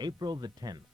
April the 10th,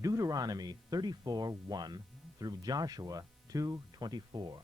Deuteronomy 34:1 through Joshua 2:24.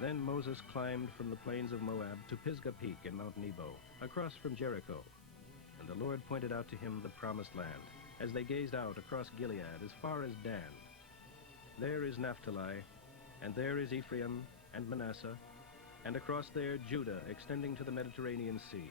Then Moses climbed from the plains of Moab to Pisgah Peak in Mount Nebo, across from Jericho. And the Lord pointed out to him the promised land, as they gazed out across Gilead as far as Dan. There is Naphtali, and there is Ephraim and Manasseh, and across there Judah, extending to the Mediterranean Sea.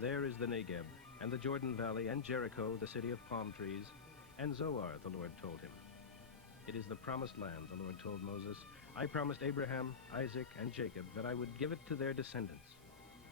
There is the Negeb, and the Jordan Valley, and Jericho, the city of palm trees, and Zoar, the Lord told him. It is the promised land, the Lord told Moses. I promised Abraham, Isaac, and Jacob that I would give it to their descendants.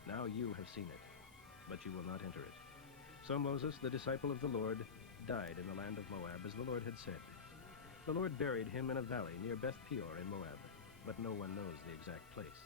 Now you have seen it, but you will not enter it. So Moses, the disciple of the Lord, died in the land of Moab, as the Lord had said. The Lord buried him in a valley near Beth Peor in Moab, but no one knows the exact place.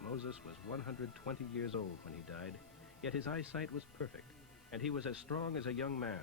Moses was 120 years old when he died, yet his eyesight was perfect, and he was as strong as a young man.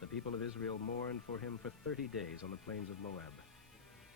The people of Israel mourned for him for 30 days on the plains of Moab.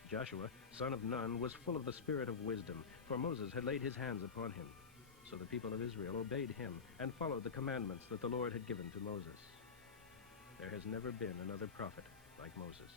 Joshua, son of Nun, was full of the spirit of wisdom, for Moses had laid his hands upon him. So the people of Israel obeyed him and followed the commandments that the Lord had given to Moses. There has never been another prophet like Moses,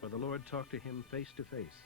for the Lord talked to him face to face.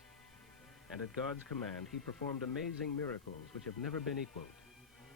And at God's command, he performed amazing miracles which have never been equaled.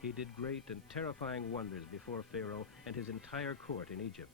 He did great and terrifying wonders before Pharaoh and his entire court in Egypt,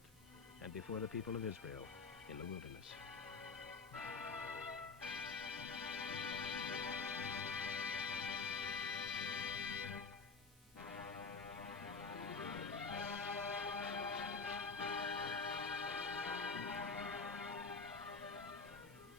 and before the people of Israel in the wilderness.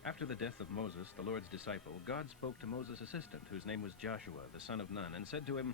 After the death of Moses, the Lord's disciple, God spoke to Moses' assistant, whose name was Joshua, the son of Nun, and said to him,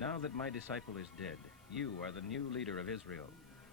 Now that my disciple is dead, you are the new leader of Israel.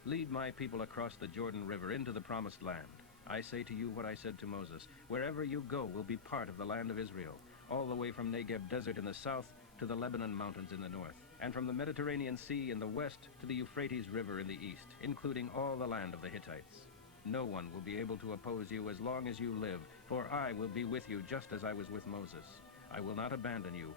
Lead my people across the Jordan River into the promised land. I say to you what I said to Moses, wherever you go will be part of the land of Israel, all the way from Negeb Desert in the south to the Lebanon Mountains in the north, and from the Mediterranean Sea in the west to the Euphrates River in the east, including all the land of the Hittites. No one will be able to oppose you as long as you live, for I will be with you just as I was with Moses. I will not abandon you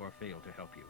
or fail to help you.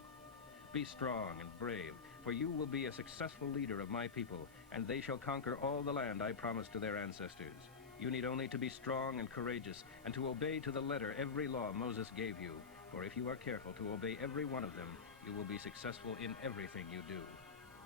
Be strong and brave, for you will be a successful leader of my people, and they shall conquer all the land I promised to their ancestors. You need only to be strong and courageous, and to obey to the letter every law Moses gave you, for if you are careful to obey every one of them, you will be successful in everything you do.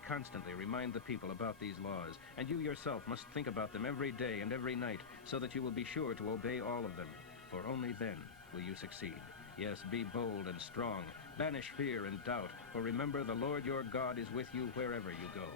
Constantly remind the people about these laws, and you yourself must think about them every day and every night, so that you will be sure to obey all of them, for only then will you succeed. Yes, be bold and strong. Banish fear and doubt, for remember the Lord your God is with you wherever you go.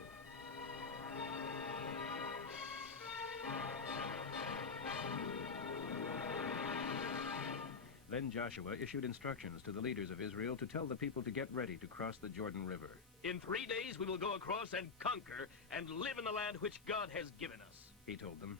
Then Joshua issued instructions to the leaders of Israel to tell the people to get ready to cross the Jordan River. In 3 days we will go across and conquer and live in the land which God has given us, He told them.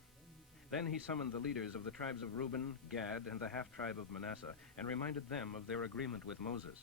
Then he summoned the leaders of the tribes of Reuben, Gad, and the half-tribe of Manasseh, and reminded them of their agreement with Moses.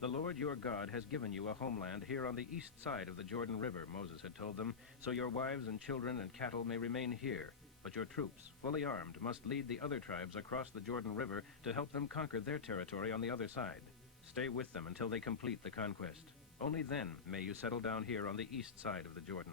The Lord your God has given you a homeland here on the east side of the Jordan River, Moses had told them, so your wives and children and cattle may remain here. But your troops, fully armed, must lead the other tribes across the Jordan River to help them conquer their territory on the other side. Stay with them until they complete the conquest. Only then may you settle down here on the east side of the Jordan.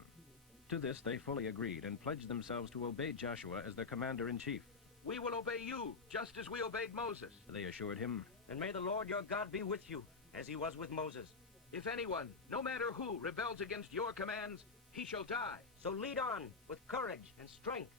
To this they fully agreed and pledged themselves to obey Joshua as their commander-in-chief. We will obey you, just as we obeyed Moses. They assured him. And may the Lord your God be with you, as he was with Moses. If anyone, no matter who, rebels against your commands, he shall die. So lead on with courage and strength.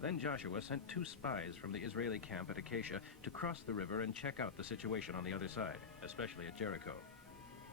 Then Joshua sent 2 spies from the Israeli camp at Acacia to cross the river and check out the situation on the other side, especially at Jericho.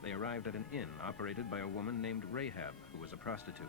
They arrived at an inn operated by a woman named Rahab, who was a prostitute.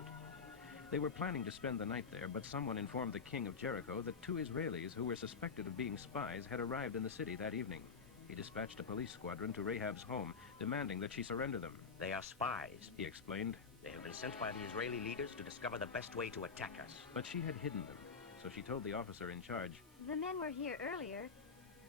They were planning to spend the night there, but someone informed the king of Jericho that 2 Israelis who were suspected of being spies had arrived in the city that evening. He dispatched a police squadron to Rahab's home, demanding that she surrender them. They are spies. He explained. They have been sent by the Israeli leaders to discover the best way to attack us. But she had hidden them, so she told the officer in charge. The men were here earlier,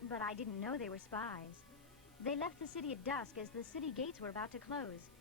but I didn't know they were spies. They left the city at dusk as the city gates were about to close,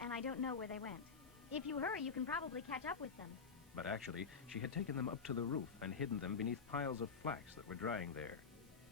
and I don't know where they went. If you hurry, you can probably catch up with them. But actually, she had taken them up to the roof and hidden them beneath piles of flax that were drying there.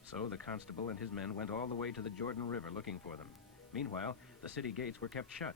So the constable and his men went all the way to the Jordan River looking for them. Meanwhile, the city gates were kept shut.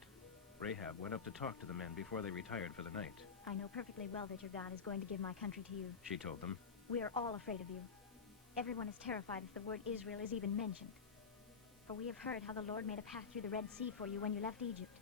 Rahab went up to talk to the men before they retired for the night. I know perfectly well that your God is going to give my country to you. She told them. We are all afraid of you. Everyone is terrified if the word Israel is even mentioned. For we have heard how the Lord made a path through the Red Sea for you when you left Egypt.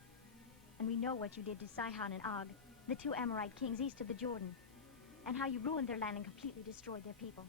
And we know what you did to Sihon and Og, the two Amorite kings east of the Jordan, and how you ruined their land and completely destroyed their people.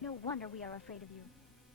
No wonder we are afraid of you.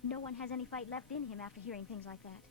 No one has any fight left in him after hearing things like that.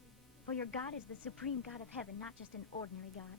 For your God is the supreme God of heaven, not just an ordinary God.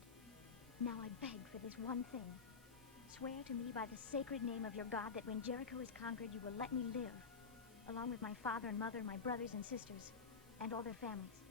Now I beg for this one thing. Swear to me by the sacred name of your God that when Jericho is conquered, you will let me live, along with my father and mother, my brothers and sisters, and all their families.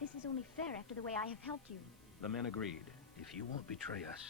This is only fair after the way I have helped you. The men agreed. If you won't betray us,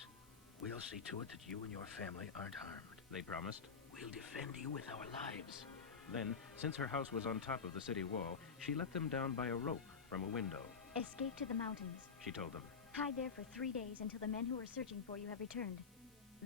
we'll see to it that you and your family aren't harmed. They promised. We'll defend you with our lives. Then, since her house was on top of the city wall, she let them down by a rope from a window. Escape to the mountains. She told them. Hide there for 3 days until the men who are searching for you have returned.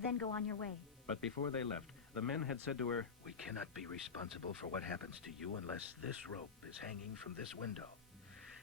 Then go on your way. But before they left, the men had said to her, We cannot be responsible for what happens to you unless this rope is hanging from this window,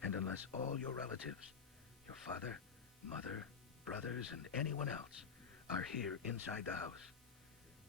and unless all your relatives, your father, mother, brothers, and anyone else, are here inside the house.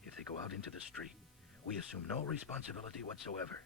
If they go out into the street, we assume no responsibility whatsoever.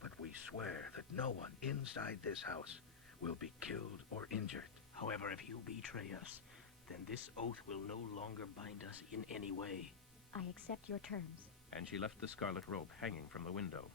But we swear that no one inside this house will be killed or injured. However, if you betray us, then this oath will no longer bind us in any way. I accept your terms. and she left the scarlet rope hanging from the window.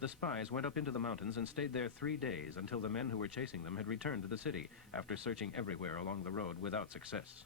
The spies went up into the mountains and stayed there 3 days until the men who were chasing them had returned to the city after searching everywhere along the road without success.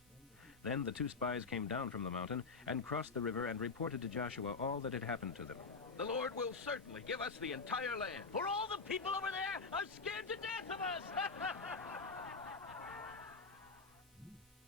Then the 2 spies came down from the mountain and crossed the river and reported to Joshua all that had happened to them. The Lord will certainly give us the entire land. For all the people over there are scared to death of us!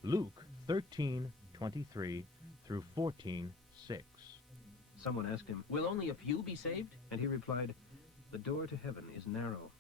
Luke 13:23 through 14:6. Someone asked him, Will only a few be saved? and he replied, "The door to heaven is narrow.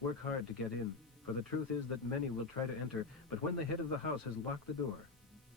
Work hard to get in, for the truth is that many will try to enter, but when the head of the house has locked the door,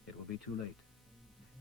it will be too late.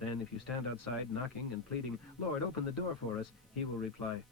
Then if you stand outside knocking and pleading, 'Lord, open the door for us,' he will reply,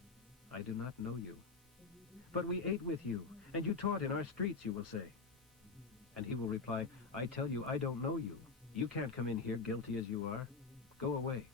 'I do not know you.' 'But we ate with you, and you taught in our streets,' you will say. And he will reply, 'I tell you, I don't know you. You can't come in here guilty as you are. Go away.'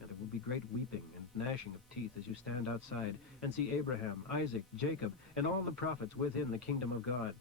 And there will be great weeping and gnashing of teeth as you stand outside and see Abraham, Isaac, Jacob, and all the prophets within the kingdom of God.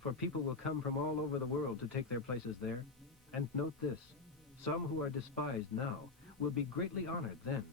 For people will come from all over the world to take their places there. And note this, some who are despised now will be greatly honored then,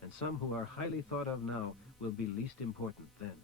and some who are highly thought of now will be least important then."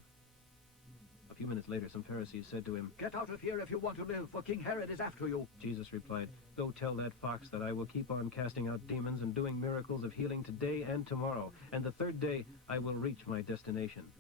A few minutes later, some Pharisees said to him, Get out of here if you want to live, for King Herod is after you. Jesus replied, "Go tell that fox that I will keep on casting out demons and doing miracles of healing today and tomorrow, and the 3rd day I will reach my destination.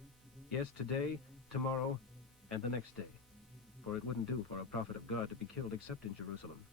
Yes, today, tomorrow, and the next day. For it wouldn't do for a prophet of God to be killed except in Jerusalem.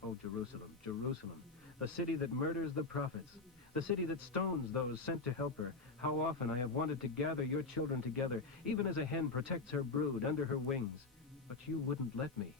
Oh, Jerusalem, Jerusalem, the city that murders the prophets, the city that stones those sent to help her. How often I have wanted to gather your children together, even as a hen protects her brood under her wings. But you wouldn't let me.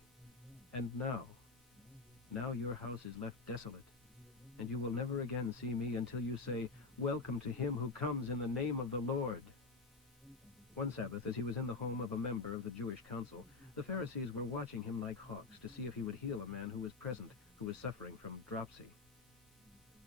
And now your house is left desolate, and you will never again see me until you say, 'Welcome to him who comes in the name of the Lord.'" One Sabbath, as he was in the home of a member of the Jewish council, the Pharisees were watching him like hawks to see if he would heal a man who was present, who was suffering from dropsy.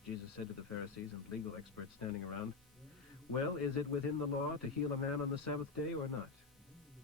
Jesus said to the Pharisees and legal experts standing around, "Well, is it within the law to heal a man on the Sabbath day or not?"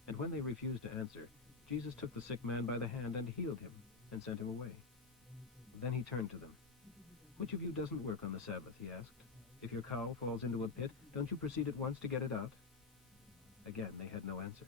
And when they refused to answer, Jesus took the sick man by the hand and healed him and sent him away. Then he turned to them. "Which of you doesn't work on the Sabbath?" he asked. "If your cow falls into a pit, don't you proceed at once to get it out?" Again, they had no answer.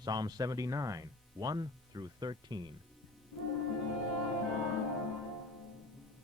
Psalm 79, 1 through 13.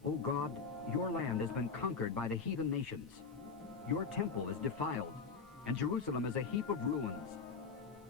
O God, your land has been conquered by the heathen nations. Your temple is defiled, and Jerusalem is a heap of ruins.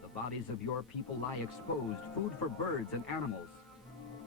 The bodies of your people lie exposed, food for birds and animals.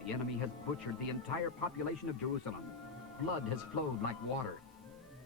The enemy has butchered the entire population of Jerusalem. Blood has flowed like water.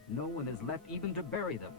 No one is left even to bury them.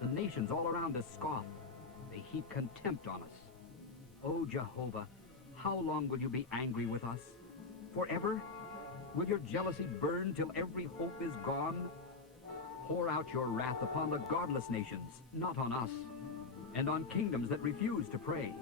The nations all around us scoff. They heap contempt on us. O Jehovah, how long will you be angry with us? Forever? Will your jealousy burn till every hope is gone? Pour out your wrath upon the godless nations, not on us, and on kingdoms that refuse to pray.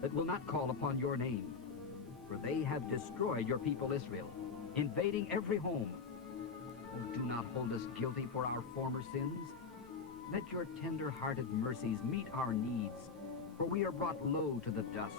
that will not call upon your name. For they have destroyed your people Israel, invading every home. Oh, do not hold us guilty for our former sins. Let your tender-hearted mercies meet our needs, for we are brought low to the dust.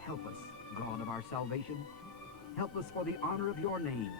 Help us, God of our salvation. Help us for the honor of your name.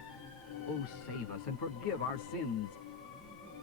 Oh, save us and forgive our sins.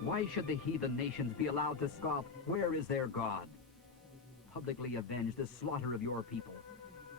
Why should the heathen nations be allowed to scoff, "Where is their God?" Publicly avenge the slaughter of your people.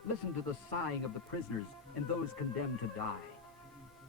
Listen to the sighing of the prisoners and those condemned to die.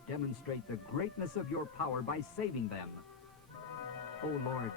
Demonstrate the greatness of your power by saving them. O Lord,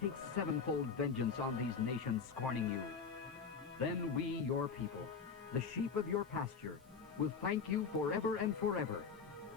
take sevenfold vengeance on these nations scorning you. Then we, your people, the sheep of your pasture, will thank you forever and forever,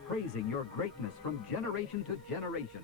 praising your greatness from generation to generation.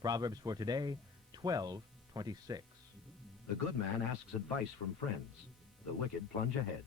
Proverbs for today, 12:26. The good man asks advice from friends. The wicked plunge ahead.